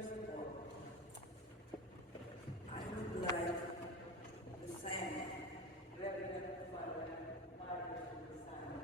First of all, I would like to thank Reverend Father Marcus Lusana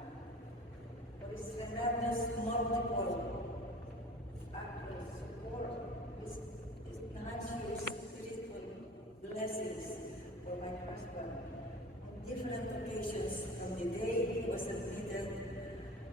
for his tremendous multiple active support, his financial spiritual blessings for my husband on different occasions from the day he was admitted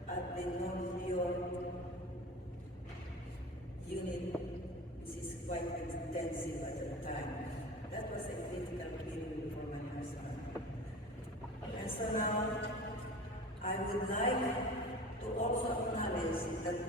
at the North York unit. This is quite intensive at the time. That was a critical period for my husband. And so now, I would like to also acknowledge that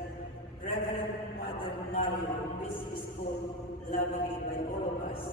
Reverend Father Mario, which is called lovingly by all of us,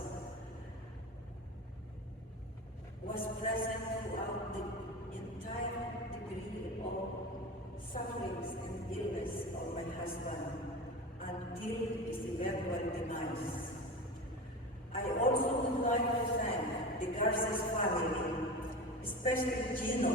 was present throughout the entire degree of sufferings and illness of my husband until his eventual demise. I also would like to thank the Garces family, especially Gino,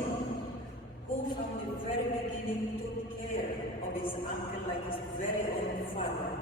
who from the very beginning took care of his uncle like his very own father.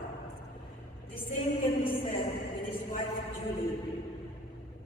The same can be said with his wife Julie,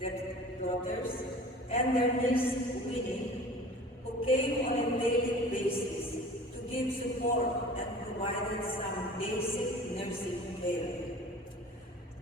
their daughters, and their niece Winnie, who came on a daily basis to give support and provided some basic nursing care.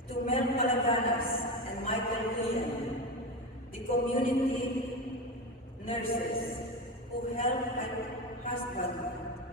To Mel Palaganas and Michael William, the community nurses who helped my husband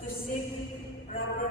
to seek proper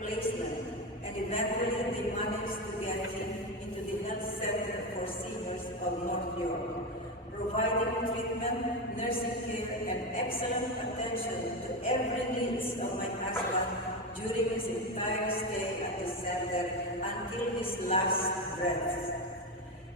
placement, and eventually they managed to get him into the health center for seniors of North York, providing treatment, nursing care, and excellent attention to every needs of my husband during his entire stay at the center until his last breath.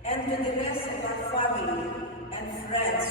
And to the rest of our family and friends,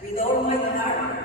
with all my heart,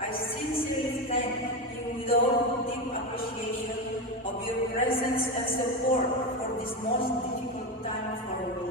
I sincerely thank you with all deep appreciation of your presence and support for this most difficult time for me.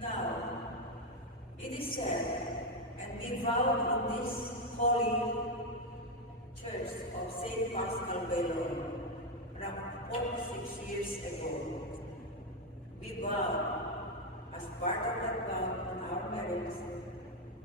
Now, it is said, and we vowed in this holy church of St. Pascal Baylor, around 46 years ago. We vowed, as part of that vow in our marriage,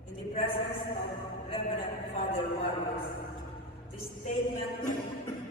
in the presence of Reverend Father Marcus, the statement,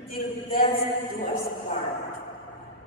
"Till death do us part."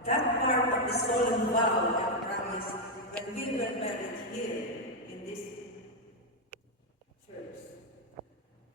That part of the solemn vow and promise when we were married here in this church.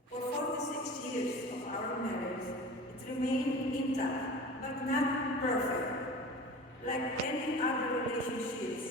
For 46 years of our marriage, it remained intact, but not perfect. Like any other relationships,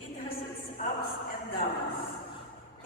it has its ups and downs.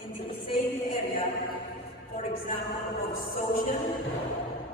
In the same area, for example, of social,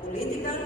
political,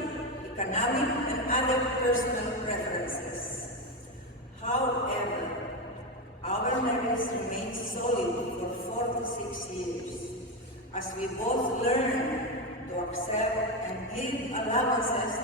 economic, and other personal preferences. However, our marriage remained solid for 46 years, as we both learned to accept and give allowances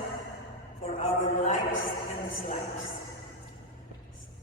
for our likes and dislikes.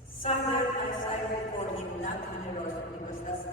Sagar, as I would call him, not universal, because that's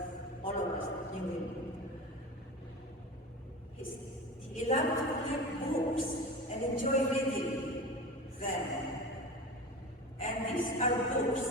all of us knew him. He loved to read books and enjoy reading them. And these are books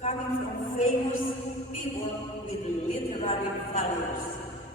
coming from famous people with literary values,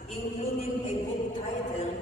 including a book titled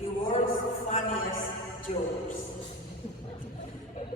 "The World's Funniest Jokes."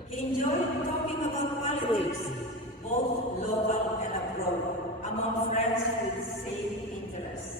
He enjoyed talking about politics, both local and abroad, among friends with the same interests.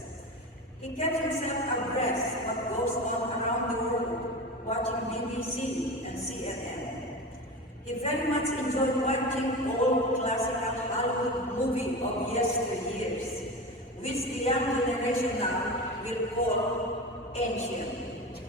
He kept himself abreast of what goes on around the world, watching BBC and CNN. He very much enjoyed watching old classical Hollywood movies of yesteryears, which the young generation now will call ancient.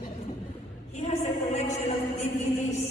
He has a collection of DVDs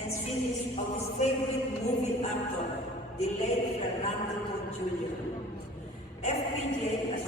and CDs of his favorite movie actor, the late Fernando Poe Jr. FPJ, as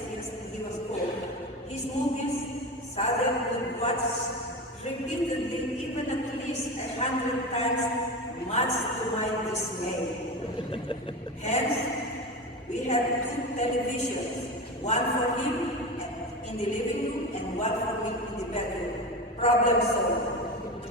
he was called, his movies, Sagar would watch repeatedly, even at least 100 times, much to my dismay. Hence, we had 2 televisions, one for him in the living room and one for me in the bedroom. Problem solved.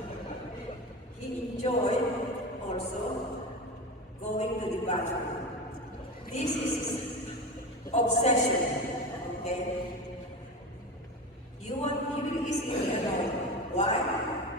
He enjoyed also going bathroom. This is his obsession, okay? You will easily know why?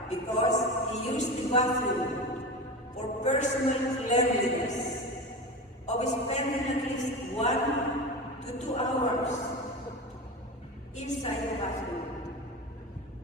Because he used the bathroom for personal cleanliness, of spending at least 1 to 2 hours inside the bathroom.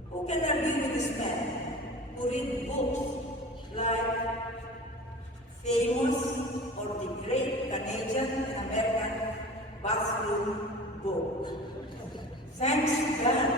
Who can argue with this man who read books like famous or the great Canadian and American bathroom book? Thanks God,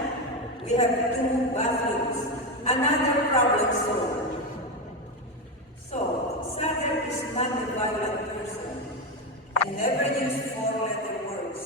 we have 2 bathrooms. Another problem solved. So, Sadr is not a violent person and never used 4-letter words.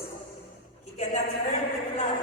He cannot hurt the fly,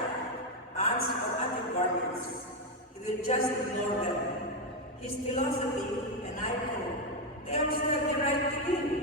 ants or other garments. He will just ignore them. His philosophy, and I quote, they also have the right to live.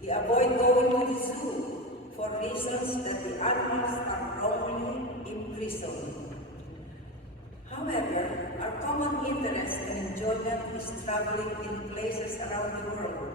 He avoids going to the zoo for reasons that the animals are wrongly imprisoned. However, our common interest and enjoyment is traveling in places around the world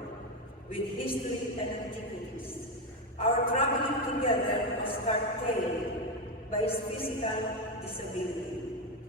with history and antiquities. Our traveling together was curtailed by his physical disability.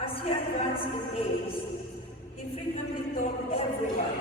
As he advanced in age, he frequently told everyone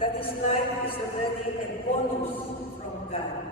that his life is already a bonus from God.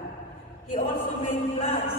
He also made plans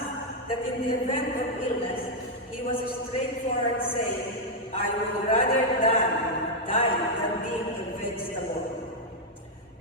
that in the event of illness, he was straightforward saying, I would rather die than being a vegetable.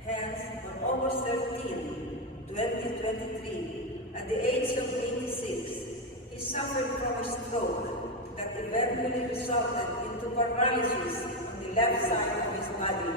Hence, on August 13, 2023, at the age of 86, he suffered from a stroke that eventually resulted into paralysis on the left side of his body,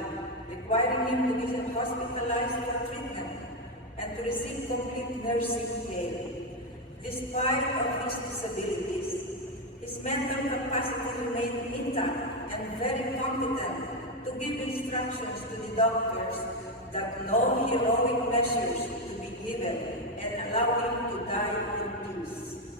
requiring him to be hospitalized for treatment and to receive complete nursing care. Despite of his disabilities, his mental capacity remained intact and very competent to give instructions to the doctors that no heroic measures to be given and allow him to die in peace.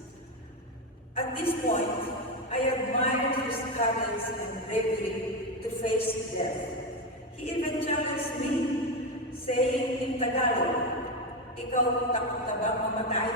At this point, I admired his courage and bravery to face death. He even challenged me, saying in Tagalog, ikaw takot ka bang mamatay?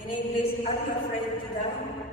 In English, are you afraid to die?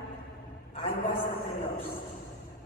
I wasn't lost.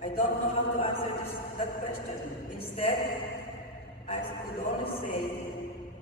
I don't know how to answer that question. Instead, I could only say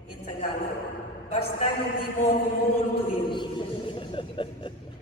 in Tagalog, basta hindi mo kumultuhin.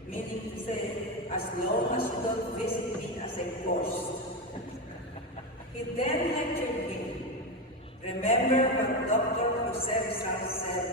Meaning to say, as long as you don't visit me as a ghost. He then lectured me. Remember what Dr. Jose Rizal said,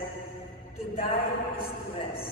to die is to rest.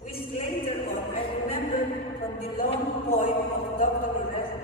Which later on I remembered from the long poem of Dr.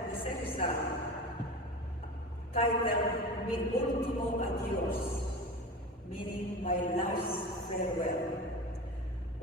Jose Rizal, titled Mi Ultimo Adios, meaning my last farewell,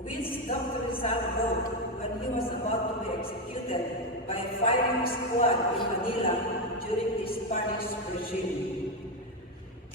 which Dr. Rizal wrote when he was about to be executed by a firing squad in Manila during the Spanish regime.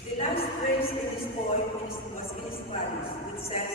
The last phrase in this poem was in Spanish, which says,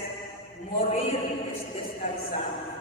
Morir es descansar,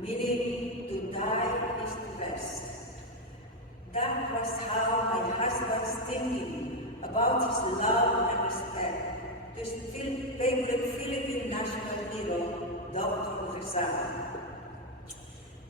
meaning to die is to rest. That was how my husband's thinking about his love and respect to his favorite Philippine national hero, Dr. Rizal.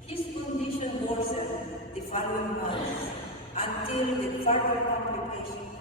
His condition worsened the following months until the further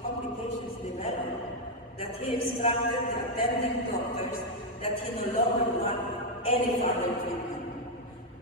complications developed that he instructed the attending doctors that he no longer wanted any further treatment.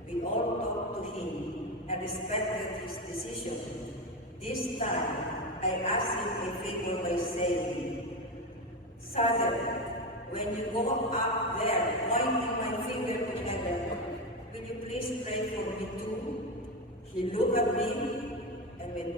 We all talked to him and respected his decision. This time, I asked him a favor by saying, Sadr, when you go up there pointing my finger to heaven, will you please pray for me too? He looked at me and with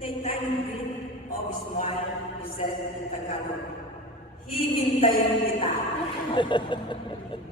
a tiny grin of a smile, he said in Tagalog, hihintayin kita,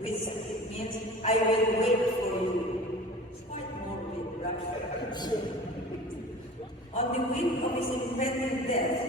which it means I will wait for you. It's quite morbid, right? On the wing of his impending death,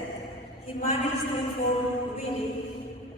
he managed to inform Winnie,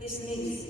his niece,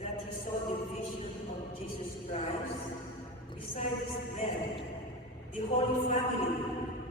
that he saw the vision of Jesus Christ beside his bed, the Holy Family,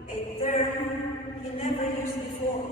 a term he never used before,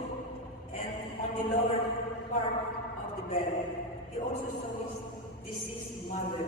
and on the lower part of of the bed, he also saw his deceased mother.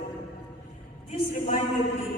This reminded me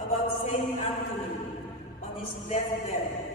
about Saint Anthony on his deathbed.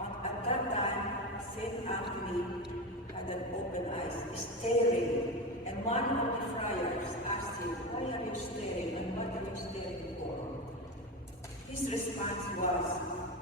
At that time, Saint Anthony had an open eyes, staring, and one of the friars asked him, "Why are you staring, and what are you staring for?" His response was,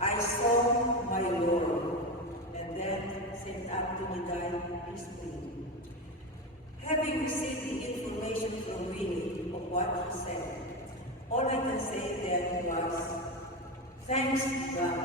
"I saw my Lord." And then Saint Anthony died peacefully. Having received the information from Winnie of what he said, all I can say then was, thanks God,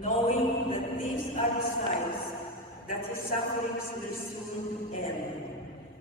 knowing that these are the signs that his sufferings will soon end.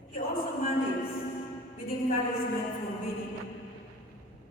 He also managed, with encouragement from Winnie,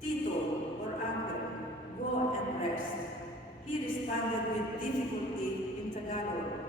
"Tito, or uncle, go and rest." He responded with difficulty in Tagalog,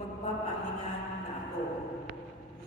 "Magpapahinga na ako.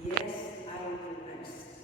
Yes, I will rest."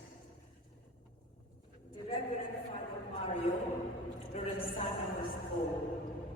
The Reverend Father Mario Lorenzana Masco,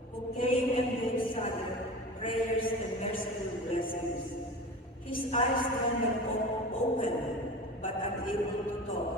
who came and gave Father prayers and merciful blessings. His eyes then were open, but unable to talk.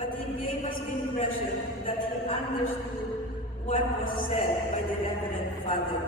But he gave us the impression that he understood what was said by the Reverend Father.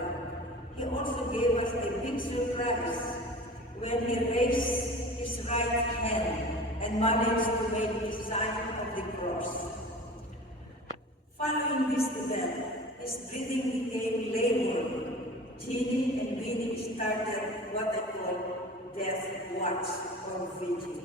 He also gave us a big surprise when he raised his right hand and managed to make the sign of the cross. Following this event, his breathing became labored. Jeannie and Winnie started what I call death watch or vigil.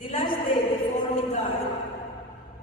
The last day before he died,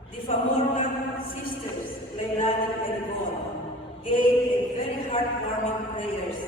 the Famorca sisters, Leilani and Yvonne, gave a very heartwarming prayers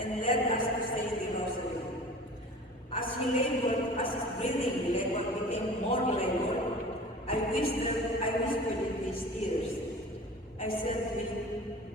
and led us to say the rosary. As his breathing labor became more labored, I whispered in his ears. I said to him,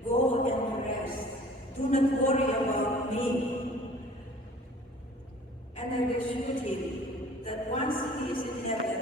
"Go and rest. Do not worry about me." And I assured him that once he is in heaven,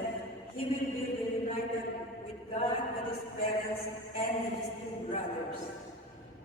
he will be reunited with God, with his parents, and with his two brothers.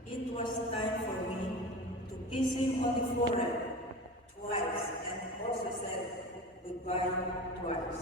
It was time for me to kiss him on the forehead twice and also said goodbye twice.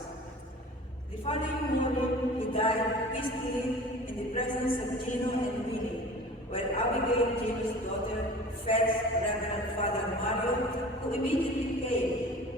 The following morning, he died peacefully in the presence of Gino and Winnie, while Abigail, Gino's daughter, fetched Reverend Father Mario, who immediately came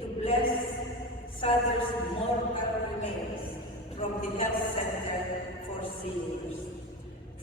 to bless Father's mortal remains from the health center for seniors.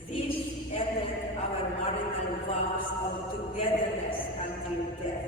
This ended our marital vows of togetherness until death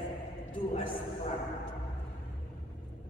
do us part.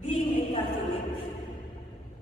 Being a Catholic,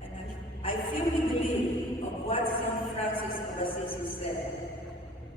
and I firmly believe of what St. Francis of Assisi said,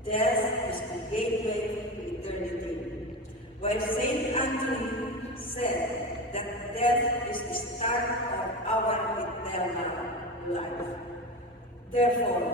death is the gateway to eternity, while St. Anthony said that death is the start of our eternal life. Therefore,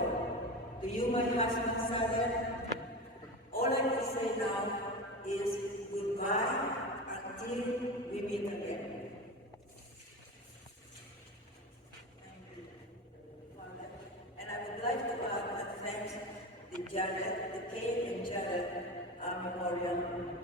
to you, my husband, Father, all I can say now is goodbye until we meet again. Thank you, Father. And I would like to add and thank the Kane and Jared Memorial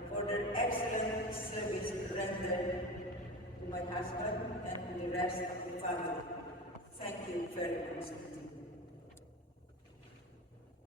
for their excellent service rendered to my husband and to the rest of the family. Thank you very much.